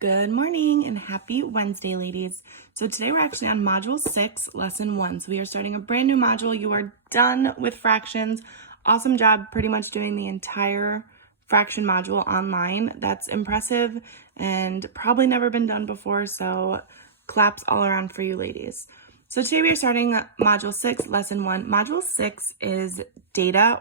Good morning and happy Wednesday, ladies. So today we're actually on Module 6, Lesson 1. So we are starting a brand new module. You are done with fractions. Awesome job pretty much doing the entire fraction module online. That's impressive and probably never been done before, so claps all around for you ladies. So today we are starting Module 6, Lesson 1. Module 6 is data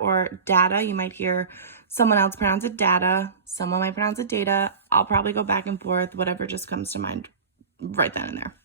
or data. You might hear someone else pronounce it data. Someone might pronounce it data. I'll probably go back and forth, whatever just comes to mind right then and there.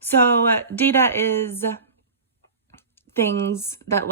So data is things that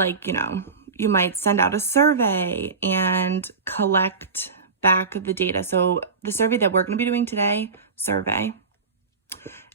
you might send out a survey and collect back the data. So the survey that we're going to be doing today,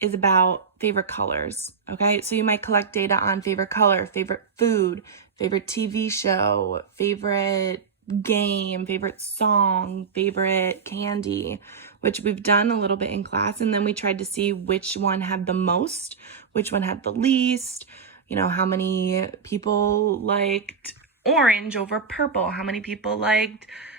is about favorite colors, okay? So you might collect data on favorite color, favorite food, favorite TV show, favorite game, favorite song, favorite candy, which we've done a little bit in class. And then we tried to see which one had the most, which one had the least, how many people liked orange over purple, how many people liked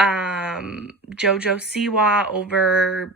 JoJo Siwa over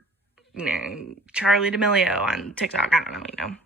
Charlie D'Amelio on TikTok. I don't know,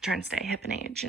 trying to stay hip and age,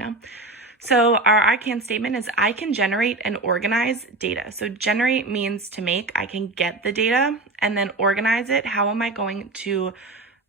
So our I can statement is I can generate and organize data. So generate means to make. I can get the data and then organize it. How am I going to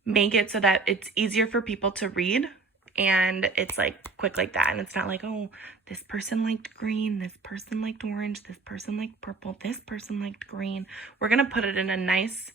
make it so that it's easier for people to read and it's quick like that? And it's not like, oh, this person liked green, this person liked orange, this person liked purple, this person liked green. We're going to put it in a nice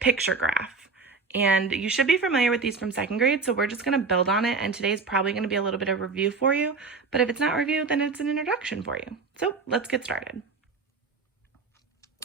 picture graph. And you should be familiar with these from second grade, so we're just going to build on it, and today's probably going to be a little bit of review for you, but if it's not review, then it's an introduction for you. So let's get started.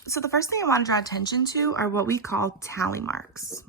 So the first thing I want to draw attention to are what we call tally marks.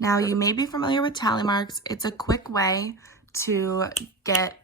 Now, you may be familiar with tally marks. It's a quick way to get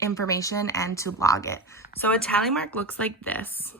information and to log it. So a tally mark looks like this.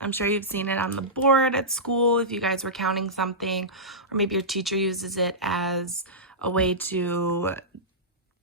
I'm sure you've seen it on the board at school if you guys were counting something, or maybe your teacher uses it as a way to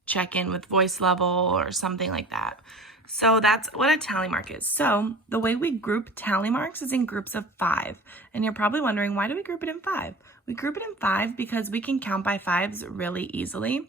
check in with voice level or something like that. So that's what a tally mark is. So the way we group tally marks is in groups of 5. And you're probably wondering, why do we group it in 5? We group it in 5 because we can count by 5s really easily.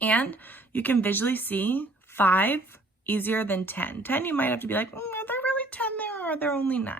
And you can visually see 5 easier than 10. 10, you might have to be like, are there really 10 there, or are there only 9?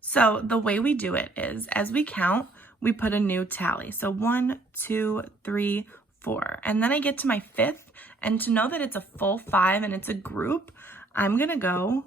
So the way we do it is, as we count, we put a new tally. So 1, 2, 3, 4. And then I get to my 5th, and to know that it's a full 5 and it's a group, I'm gonna go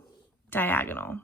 diagonal,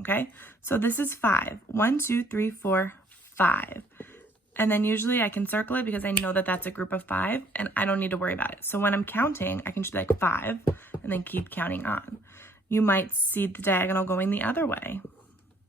okay? So this is 5. 1, 2, 3, 4, 5. And then usually I can circle it because I know that that's a group of 5 and I don't need to worry about it. So when I'm counting, I can just be like 5 and then keep counting on. You might see the diagonal going the other way.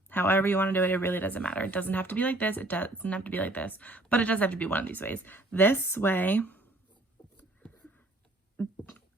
However you want to do it, it really doesn't matter. It doesn't have to be like this. It doesn't have to be like this, but it does have to be one of these ways. This way,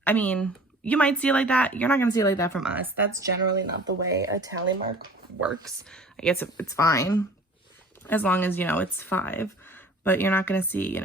I mean, you might see it like that. You're not going to see it like that from us. That's generally not the way a tally mark works. I guess it's fine as long as, it's 5, but you're not going to see,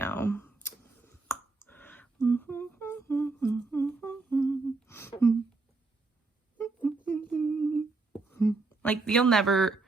like you'll never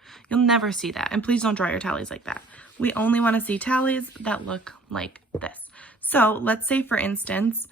see that. And please don't draw your tallies like that. We only want to see tallies that look like this. So let's say, for instance,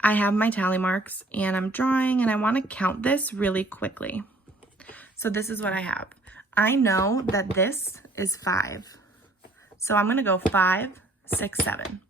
I have my tally marks and I'm drawing and I want to count this really quickly. So this is what I have. I know that this is 5. So I'm going to go 5, 6, 7.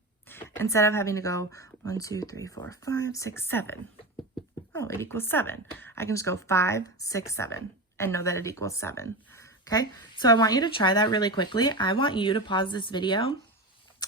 Instead of having to go 1, 2, 3, 4, 5, 6, 7. Oh, it equals 7. I can just go 5, 6, 7 and know that it equals 7. Okay, so I want you to try that really quickly. I want you to pause this video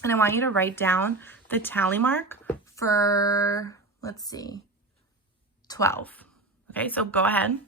and I want you to write down the tally mark for, let's see, 12. Okay, so go ahead.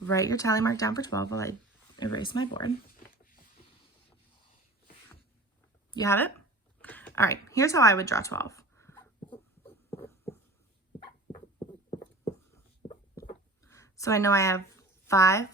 Write your tally mark down for 12 while I erase my board. You have it? All right, here's how I would draw 12. So I know I have 5,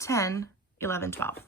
10, 11, 12.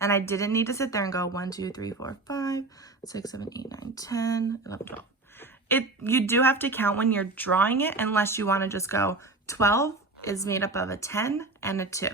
And I didn't need to sit there and go 1, 2, 3, 4, 5, 6, 7, 8, 9, 10, 11, 12. You do have to count when you're drawing it, unless you want to just go 12 is made up of a 10 and a 2.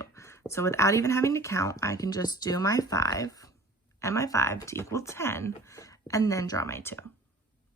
So without even having to count, I can just do my 5 and my 5 to equal 10, and then draw my 2.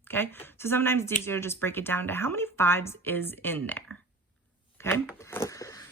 Okay, so sometimes it's easier to just break it down to how many 5s is in there. Okay,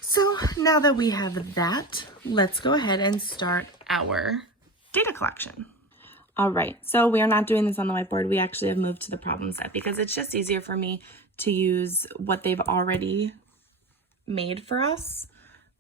so now that we have that, let's go ahead and start our data collection. All right, so we are not doing this on the whiteboard. We actually have moved to the problem set because it's just easier for me to use what they've already made for us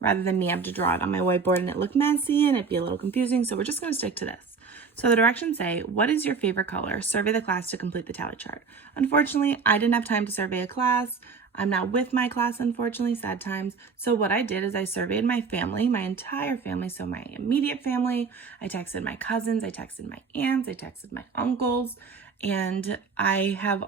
rather than me have to draw it on my whiteboard and it look messy and it'd be a little confusing. So we're just going to stick to this. So the directions say, what is your favorite color? Survey the class to complete the tally chart. Unfortunately, I didn't have time to survey a class. I'm not with my class, unfortunately, sad times. So what I did is I surveyed my family, my entire family, so my immediate family. I texted my cousins, I texted my aunts, I texted my uncles, and I have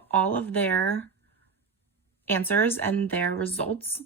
all of their answers and their results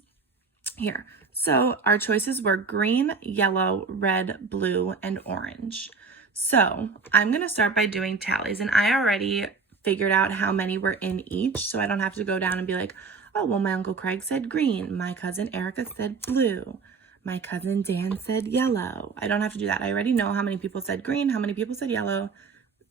here. So our choices were green, yellow, red, blue, and orange. So I'm going to start by doing tallies, and I already figured out how many were in each, so I don't have to go down and be like, oh, well, my Uncle Craig said green, my cousin Erica said blue, my cousin Dan said yellow. I don't have to do that. I already know how many people said green, how many people said yellow,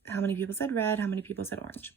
how many people said red, how many people said orange.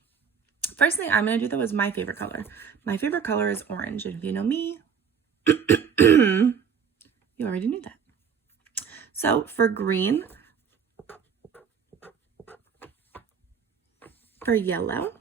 First thing I'm going to do, though, is my favorite color. My favorite color is orange, and if you know me, you already knew that. So for green, for yellow,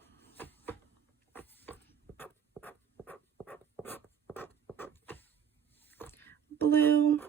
blue,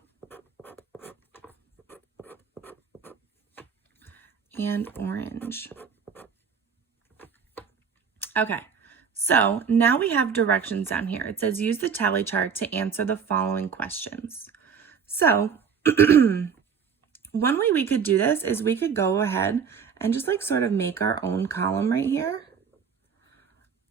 and orange. Okay, so now we have directions down here. It says use the tally chart to answer the following questions. So one way we could do this is we could go ahead and just like sort of make our own column right here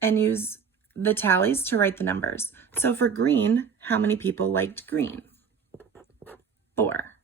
and use the tallies to write the numbers. So for green, how many people liked green? 4.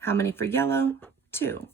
How many for yellow? 2.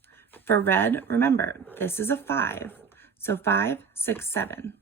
For red, remember, this is a 5. So 5, 6, 7.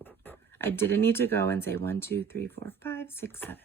I didn't need to go and say 1, 2, 3, 4, 5, 6, 7.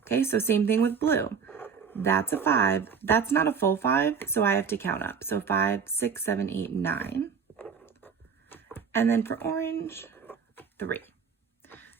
Okay, so same thing with blue. That's a 5. That's not a full 5, so I have to count up. So 5, 6, 7, 8, 9. And then for orange, 3.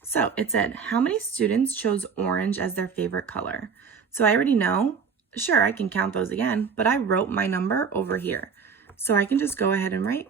So it said, how many students chose orange as their favorite color? So I already know, sure, I can count those again, but I wrote my number over here. So I can just go ahead and write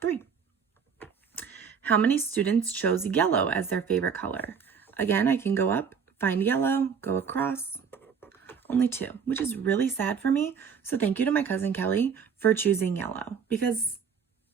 3. How many students chose yellow as their favorite color? Again, I can go up, find yellow, go across, only 2, which is really sad for me. So thank you to my cousin Kelly for choosing yellow because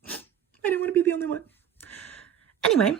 I didn't want to be the only one. Anyway,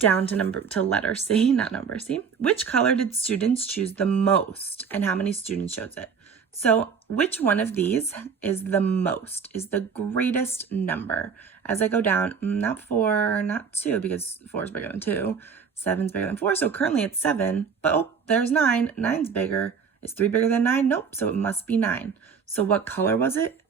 down to letter C, not number C. Which color did students choose the most and how many students chose it? So which one of these is the most, is the greatest number? As I go down, not 4, not 2, because 4 is bigger than 2. 7 is bigger than 4, so currently it's 7. But oh, there's 9. 9's bigger. Is 3 bigger than 9? Nope, so it must be 9. So what color was it?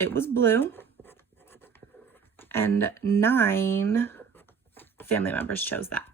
It was blue. And 9 family members chose that.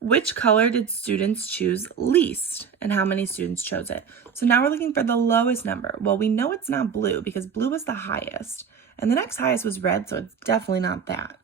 Which color did students choose least and how many students chose it? So now we're looking for the lowest number. Well, we know it's not blue because blue was the highest and the next highest was red, so it's definitely not that.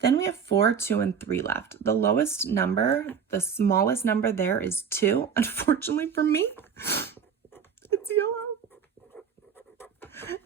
Then we have 4, 2, and 3 left. The lowest number, the smallest number there is 2. Unfortunately for me, it's yellow.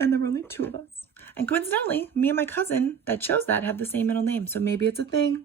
And there were only 2 of us. And coincidentally, me and my cousin that chose that have the same middle name. So maybe it's a thing.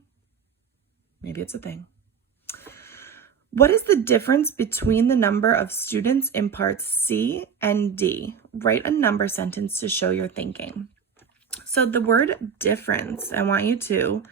Maybe it's a thing. What is the difference between the number of students in parts C and D? Write a number sentence to show your thinking. So the word difference, I want you to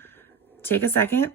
take a second,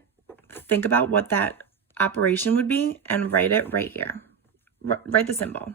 think about what that operation would be, and write it right here. Write the symbol.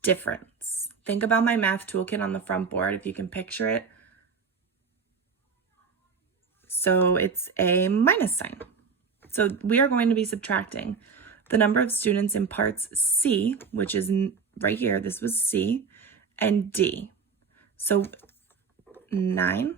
Difference. Think about my math toolkit on the front board, if you can picture it. So it's a minus sign. So we are going to be subtracting the number of students in parts C, which is right here, this was C, and D. So 9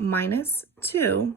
minus 2,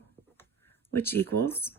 which equals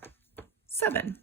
7.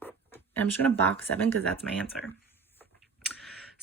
And I'm just going to box 7 because that's my answer.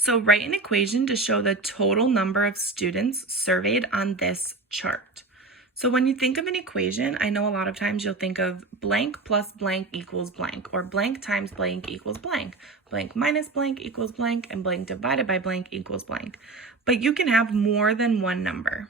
So write an equation to show the total number of students surveyed on this chart. So when you think of an equation, I know a lot of times you'll think of blank plus blank equals blank, or blank times blank equals blank, blank minus blank equals blank, and blank divided by blank equals blank. But you can have more than one number.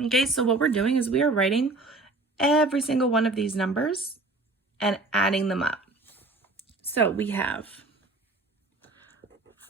Okay, so what we're doing is we are writing every single one of these numbers and adding them up. So we have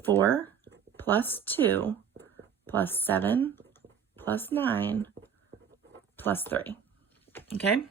4 plus 2 plus 7 plus 9 plus 3, okay?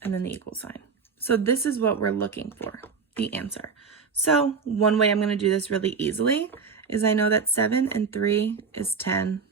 And then the equal sign. So this is what we're looking for, the answer. So one way I'm going to do this really easily is I know that 7 and 3 is 10.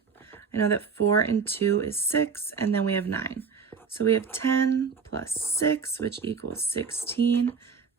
I know that 4 and 2 is 6, and then we have 9. So we have 10 plus 6, which equals 16.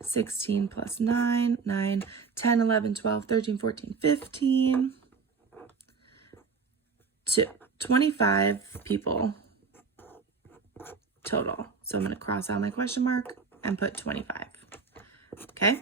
16 plus 9, 9, 10, 11, 12, 13, 14, 15. 25 people total. So I'm going to cross out my question mark and put 25. Okay?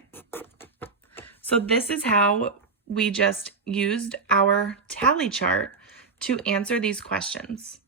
So this is how we just used our tally chart to answer these questions.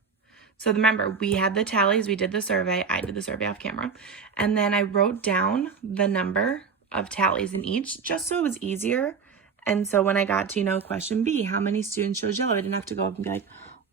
So remember, we had the tallies, we did the survey, I did the survey off camera, and then I wrote down the number of tallies in each just so it was easier. And so when I got to, question B, how many students chose yellow, I didn't have to go up and be like,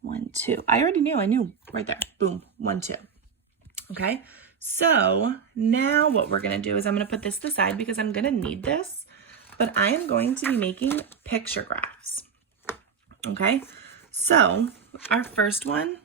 1, 2. I already knew, I knew right there, boom, 1, 2. Okay, so now what we're gonna do is I'm gonna put this to the side because I'm gonna need this, but I am going to be making picture graphs. Okay, so our first one,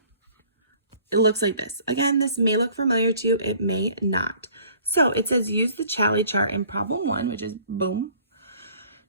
it looks like this. Again, this may look familiar to you, it may not. So it says use the tally chart in problem 1, which is boom,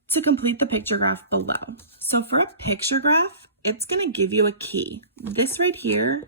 to complete the picture graph below. So for a picture graph, it's gonna give you a key. This right here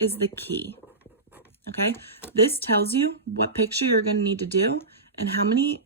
is the key, okay? This tells you what picture you're gonna need to do and how many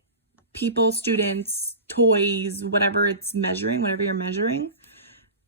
people, students, toys, whatever it's measuring, whatever you're measuring,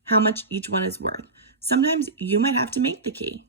how much each one is worth. Sometimes you might have to make the key.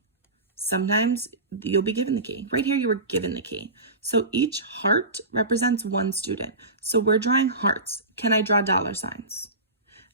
Sometimes you'll be given the key. Right here, you were given the key. So each heart represents one student. So we're drawing hearts. Can I draw dollar signs?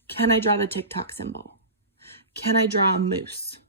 Can I draw the TikTok symbol? Can I draw a moose?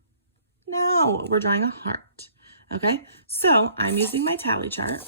No, we're drawing a heart. Okay, so I'm using my tally chart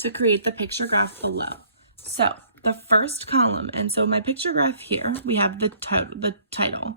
to create the picture graph below. So the first column, and so my picture graph here, we have the title,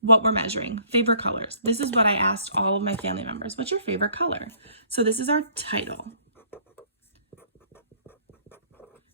what we're measuring, favorite colors. This is what I asked all of my family members. What's your favorite color? So this is our title.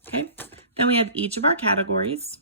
Okay, then we have each of our categories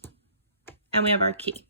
and we have our key.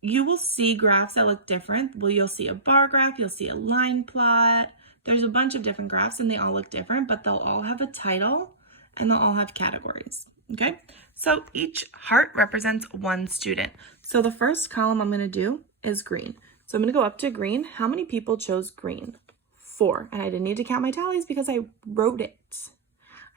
You will see graphs that look different. Well, you'll see a bar graph, you'll see a line plot. There's a bunch of different graphs and they all look different, but they'll all have a title and they'll all have categories. Okay, so each heart represents one student. So the first column I'm going to do is green. So I'm going to go up to green. How many people chose green? 4. And I didn't need to count my tallies because I wrote it.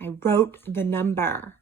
I wrote the number.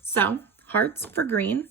So hearts for green,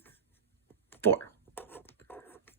4.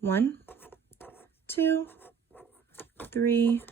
1, 2, 3,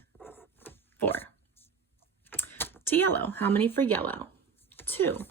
4. To yellow, how many for yellow? 2.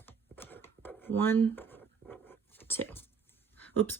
1, 2. Oops.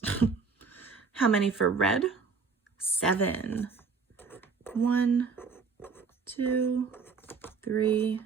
How many for red? 7. 1, 2, 3,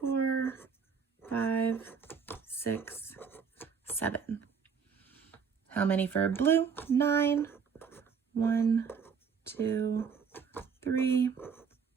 4, 5, 6, 7. How many for blue? 9. 1, 2, 3,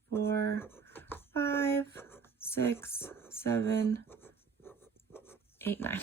4, 5, 6, 7, 8, 9.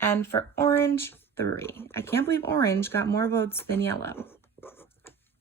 And for orange, 3. I can't believe orange got more votes than yellow.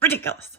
Ridiculous.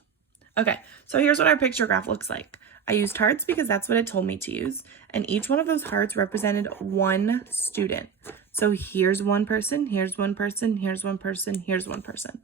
Okay, so here's what our picture graph looks like. I used hearts because that's what it told me to use. And each one of those hearts represented one student. So here's one person, here's one person, here's one person, here's one person.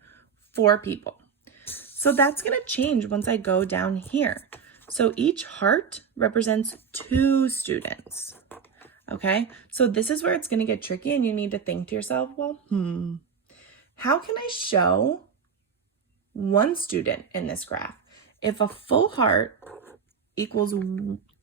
4 people. So that's going to change once I go down here. So each heart represents 2 students. Okay, so this is where it's going to get tricky and you need to think to yourself, well, how can I show one student in this graph? If a full heart equals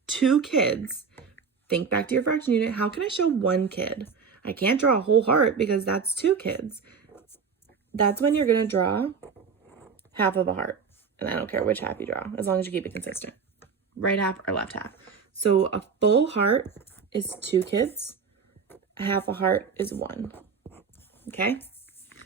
2 kids, think back to your fraction unit, how can I show one kid? I can't draw a whole heart because that's 2 kids. That's when you're going to draw half of a heart. And I don't care which half you draw, as long as you keep it consistent. Right half or left half. So a full heart is 2 kids. A half a heart is 1. Okay?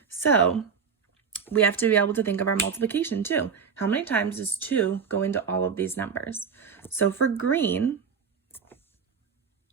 So we have to be able to think of our multiplication too. How many times does 2 go into all of these numbers? So for green,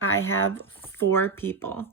I have 4 people.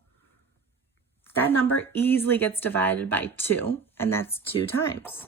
That number easily gets divided by 2, and that's 2 times.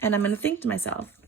And I'm going to think to myself,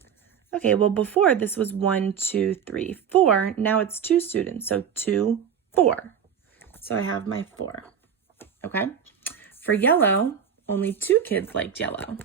okay, well, before this was 1, 2, 3, 4. Now it's 2 students, so 2, 4. So I have my 4, okay? For yellow, only 2 kids liked yellow.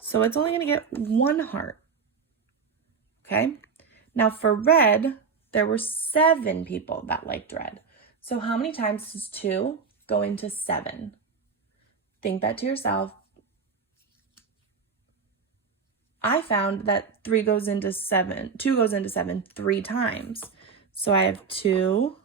So it's only going to get 1 heart, okay? Now for red, there were 7 people that liked red. So how many times does 2 go into 7? Think that to yourself. I found that 2 goes into 7 3 times. So I have 2,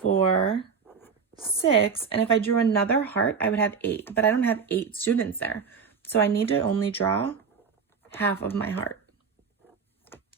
4, 6, and if I drew another heart, I would have 8, but I don't have 8 students there. So I need to only draw half of my heart,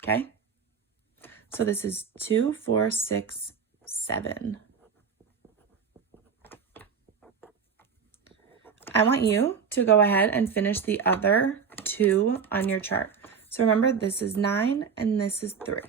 okay? So this is 2, 4, 6, 7. I want you to go ahead and finish the other 2 on your chart. So remember, this is 9 and this is 3.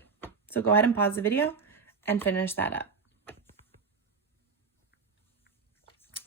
So go ahead and pause the video and finish that up.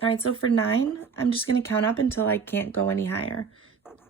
All right, so for 9, I'm just going to count up until I can't go any higher.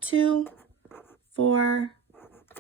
2, 4,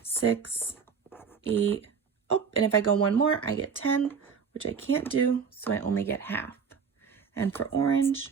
6, 8. Oh, and if I go one more, I get 10, which I can't do, so I only get half. And for orange,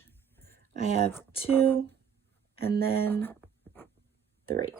I have 2 and then 3.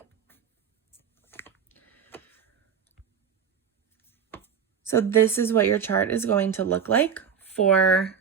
So this is what your chart is going to look like for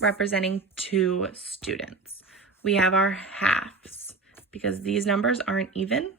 representing 2 students. We have our halves because these numbers aren't even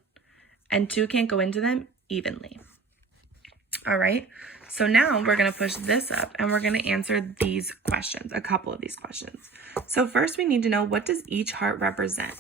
and 2 can't go into them evenly. All right, so now we're going to push this up and we're going to answer these questions, a couple of these questions. So first we need to know, what does each heart represent?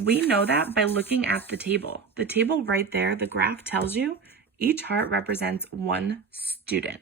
We know that by looking at the table. The table right there, the graph tells you each heart represents 1 student.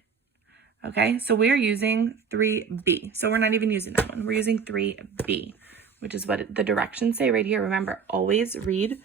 Okay, so we are using 3B. So we're not even using that one. We're using 3B, which is what the directions say right here. Remember, always read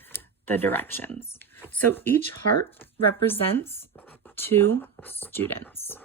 the directions. So each heart represents 2 students.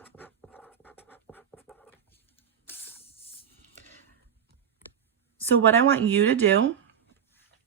So what I want you to do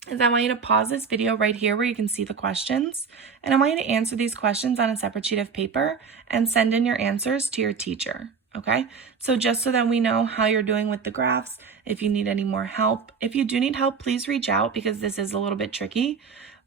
is I want you to pause this video right here where you can see the questions, and I want you to answer these questions on a separate sheet of paper and send in your answers to your teacher, okay? So just so that we know how you're doing with the graphs, if you need any more help. If you do need help, please reach out because this is a little bit tricky,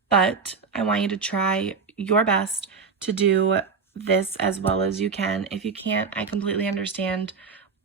but I want you to try your best to do this as well as you can. If you can't, I completely understand,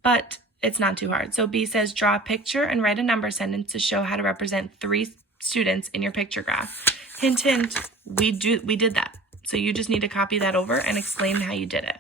but it's not too hard. So B says, draw a picture and write a number sentence to show how to represent 3 students in your picture graph. Hint, hint, we did that. So you just need to copy that over and explain how you did it.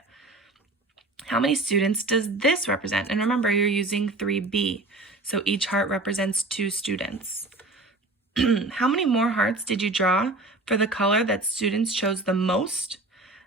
How many students does this represent? And remember, you're using 3B. So each heart represents 2 students. How many more hearts did you draw for the color that students chose the most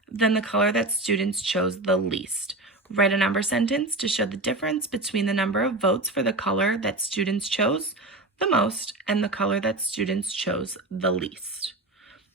than the color that students chose the least? Write a number sentence to show the difference between the number of votes for the color that students chose the most and the color that students chose the least.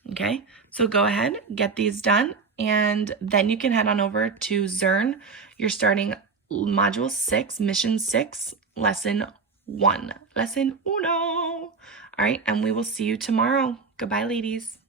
Okay, so go ahead, get these done, and then you can head on over to Zearn. You're starting Module 6, Mission 6, Lesson 1. Lesson uno. All right, and we will see you tomorrow. Goodbye, ladies.